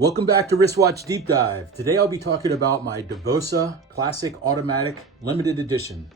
Welcome back to Wristwatch Deep Dive. Today I'll be talking about my Davosa Classic Automatic Limited Edition.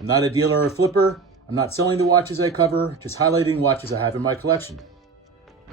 I'm not a dealer or flipper. I'm not selling the watches I cover, just highlighting watches I have in my collection.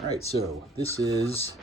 All right, so this is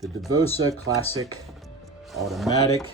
the Davosa Classic Automatic.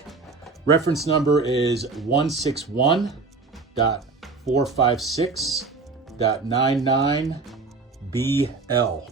Reference number is 161.456.99BL.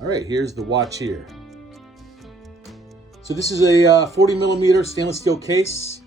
All right, here's the watch here. So this is a 40 millimeter stainless steel case,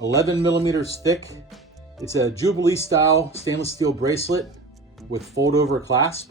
11 millimeters thick. It's a Jubilee style stainless steel bracelet with fold over clasp.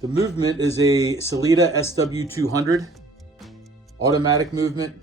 The movement is a Sellita SW200 automatic movement.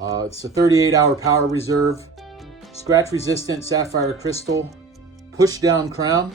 It's a 38-hour power reserve, scratch resistant sapphire crystal, push down crown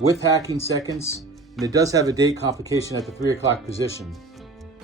with hacking seconds. And it does have a date complication at the 3 o'clock position.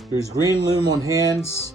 There's green lume on hands.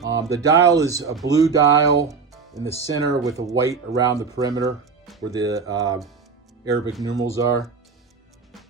The dial is a blue dial in the center with a white around the perimeter where the Arabic numerals are.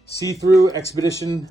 See-through Expedition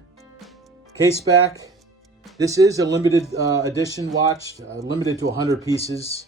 case back. This is a limited edition watch, limited to 100 pieces.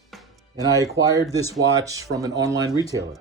And I acquired this watch from an online retailer.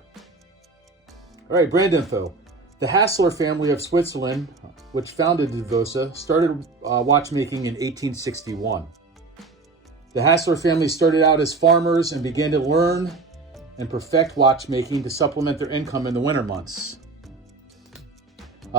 All right, brand info. The Hassler family of Switzerland, which founded Davosa, started watchmaking in 1861. The Hassler family started out as farmers and began to learn and perfect watchmaking to supplement their income in the winter months.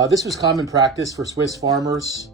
This was common practice for Swiss farmers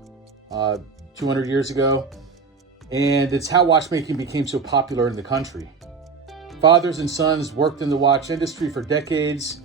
200 years ago, and it's how watchmaking became so popular in the country. Fathers and sons worked in the watch industry for decades,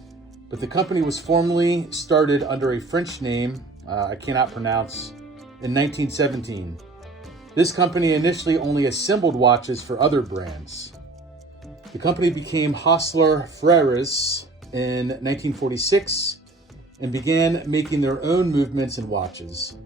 but the company was formally started under a French name I cannot pronounce in 1917. This company initially only assembled watches for other brands. The company became Hassler Frères in 1946 and began making their own movements and watches.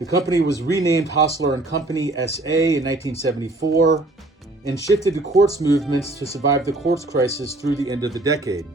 The company was renamed Hassler & Company S.A. in 1974 and shifted to quartz movements to survive the quartz crisis through the end of the decade.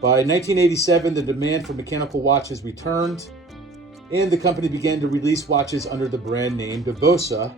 By 1987, the demand for mechanical watches returned, and the company began to release watches under the brand name Davosa,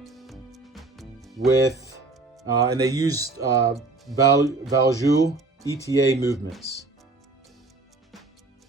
and they used Valjoux ETA movements.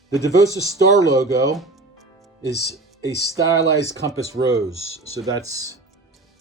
The Davosa star logo is a stylized compass rose, so this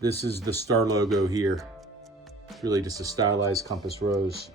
is the star logo here. It's really just a stylized compass rose.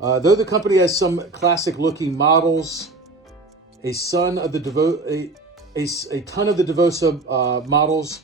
Though the company has some classic-looking models, a ton of the Davosa models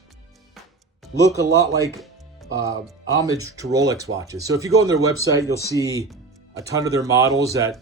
look a lot like homage to Rolex watches. So if you go on their website, you'll see a ton of their models that,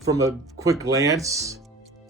from a quick glance,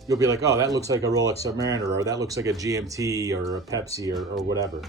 you'll be like, oh, that looks like a Rolex Submariner, or that looks like a GMT, or a Pepsi, or whatever.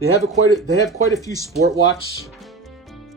They have quite a few sport watch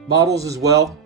models as well,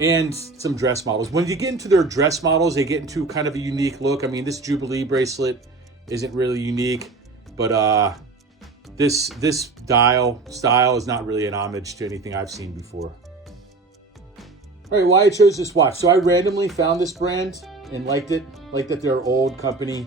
and some dress models. When you get into their dress models, they get into kind of a unique look. I mean, this Jubilee bracelet isn't really unique, but this dial style is not really an homage to anything I've seen before. All right, why I chose this watch. So I randomly found this brand and liked it. Like that they're an old company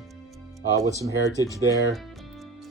with some heritage there.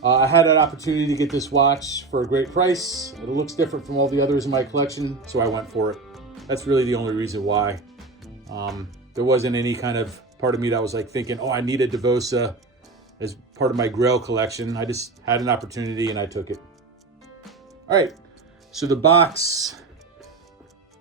I had an opportunity to get this watch for a great price. It looks different from all the others in my collection, so I went for it. That's really the only reason why. There wasn't any kind of part of me that was like thinking, oh, I need a Davosa as part of my Grail collection. I just had an opportunity and I took it. All right, so the box,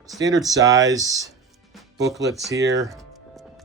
standard size, booklets here,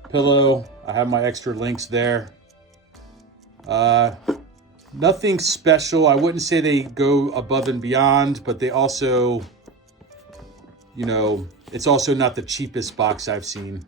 pillow. I have my extra links there. Nothing special. I wouldn't say they go above and beyond, but they also, it's also not the cheapest box I've seen.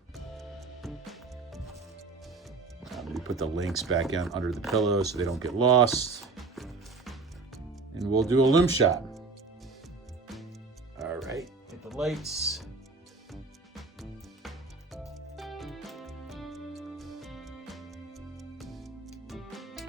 Let me put the links back in under the pillow so they don't get lost. And we'll do a lume shot. All right, hit the lights.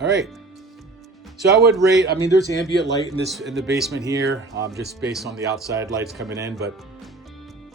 All right. So I would rate, I mean, there's ambient light in the basement here, just based on the outside lights coming in, but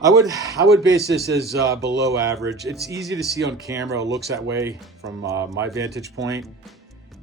I would base this as below average. It's easy to see on camera. It looks that way from my vantage point,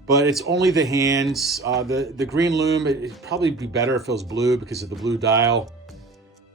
but it's only the hands. The green lume, it'd probably be better if it was blue because of the blue dial.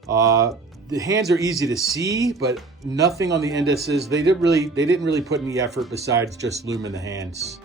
The hands are easy to see, but nothing on the indices. They didn't really put any effort besides just lume in the hands.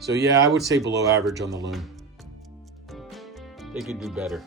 So yeah, I would say below average on the lume. They could do better.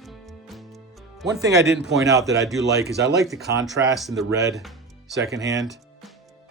One thing I didn't point out that I do like is I like the contrast in the red second hand.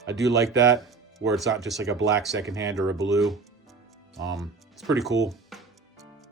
I do like that, where it's not just like a black second hand or a blue. It's pretty cool.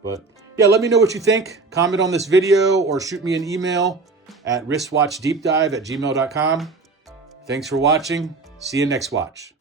But yeah, let me know what you think. Comment on this video or shoot me an email at wristwatchdeepdive@gmail.com. Thanks for watching. See you next watch.